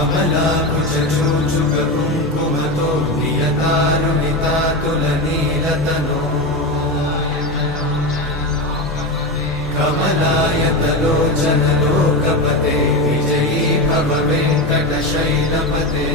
कमलाकुचूचुककुङ्कुमतो नियतानुनितातुलनीलतनो कमलायतलोचनलोकपते विजयी भव वेङ्कटशैलपते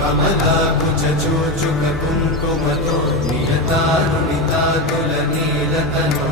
कमलाकुचूचुककुङ्कुमतो नियतानुनितातुलनीलतनो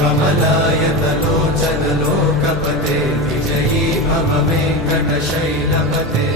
कमलायतलोचनलोकपते विजयी भव वेङ्कटशैलपते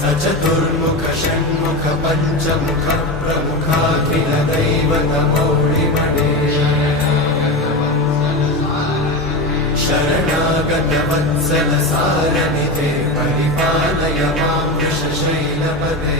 सचतुर्मुख षण्मुख पञ्चमुख प्रमुखाखिलदैवतमौलिमणे शरणागतवत्सलसारनिधे परिपालय मां वृषशैलपते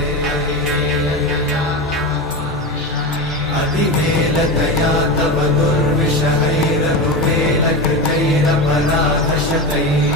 अतिवेलतया तव दुर्विषहैरनुवेलकृतैरपराधशतैः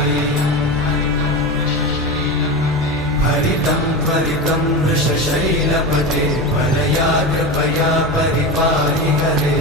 हरितं त्वरितं वृषशैलपते परया कृपया परिपाहि हरे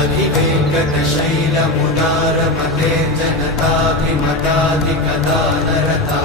अधिवेङ्कटशैलमुदारमते जनताभिमताधिकदानरता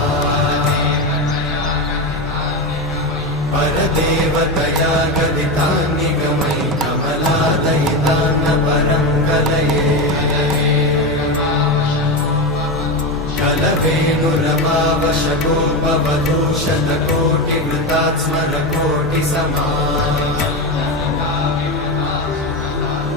परदेवतया गदितान्निगमै कमलादयितान्न परं कलये कलवेणुरमावशतोपवधूशतकोटिवृतात् स्मरकोटिसमा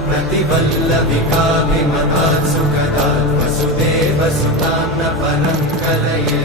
प्रतिवल्लविकाभिमतात् सुखदात् वसुदेवसुतान्न परं कलये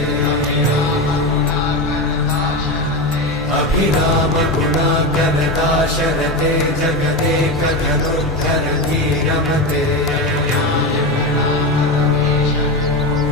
अभिरामगुणाकरदाशरथे जगदेकजनोद्धरधीरमते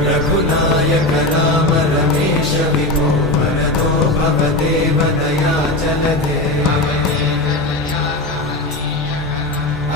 रघुनायक राम रमेश विभो वरदो भवदेव दयाचलधे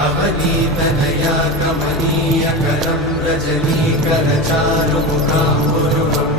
अवनीतनया कमनीयकरं रजनीकरचारुमुखाम्बुरुहम्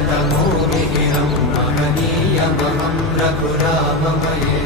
रजनीचरराजतमोमिहिरं महनीयमहं रघुराममये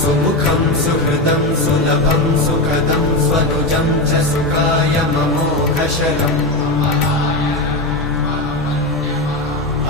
सुमुखं सुहृदं सुलभं सुखदं स्वनुजं च सुखाय ममोघशरम्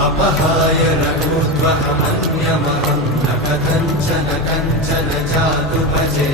अपहाय रघुत्वहमन्यमहं न कथञ्चन कञ्चन जातु भजे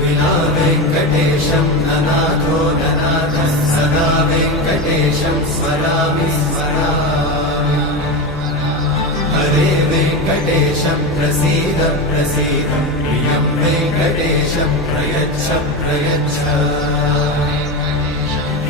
विना वेङ्कटेशं ननाथो ननाथः सदा वेङ्कटेशं स्मरामि स्मरामि हरे वेङ्कटेशं प्रसीद प्रसीद प्रियं वेङ्कटेशं प्रयच्छ प्रयच्छ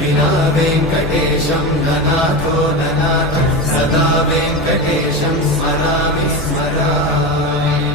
विना वेङ्कटेशं ननाथो ननाथः सदा वेङ्कटेशं स्मरामि स्मरामि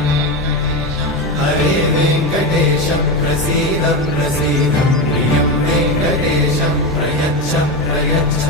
हरे वेङ्कटेशं प्रसीद प्रसीद प्रियं वेङ्कटेशं प्रयच्छ प्रयच्छ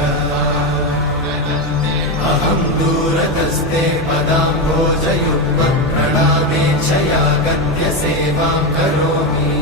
अहं दूरतस्ते पदाम्भोजयुग्मं प्रणामेच्छया गद्य सेवां करोमि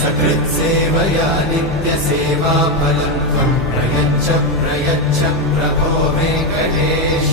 सकृत्सेवया नित्यसेवाफलं त्वं प्रयच्छ प्रयच्छ प्रभो वेङ्कटेश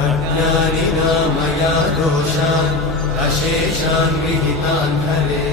अज्ञानिना मया दोषान् अशेषान् विहितान् हरे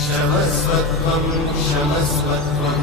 क्षमस्वत्वं क्षमस्वत्वं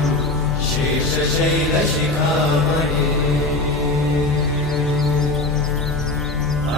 शेषशैलशिखामणे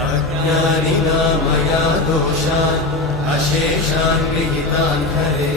अज्ञानिना मया दोषान् अशेषान् विहितान् हरे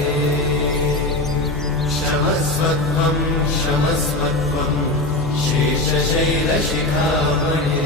क्षमस्वत्वं क्षमस्वत्वं शेषशैलशिखामणे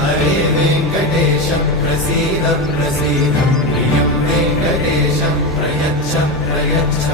हरे वेङ्कटेशं प्रसीद प्रसीद प्रियं वेङ्कटेशं प्रयच्छ प्रयच्छ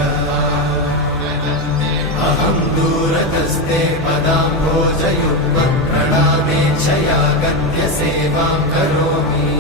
अहं दूरतस्ते पदाम्भोजयुग्मं प्रणामेच्छया गद्य सेवां करोमि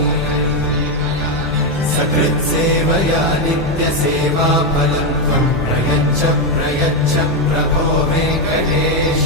सकृत्सेवया नित्यसेवाफलं त्वं प्रयच्छ प्रयच्छ प्रभो वेङ्कटेश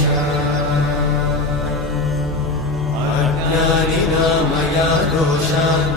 अज्ञानिना मया दोषान्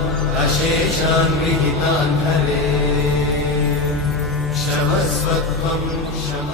अशेषान् विहितान् हरे क्षमस्व त्वं क्षम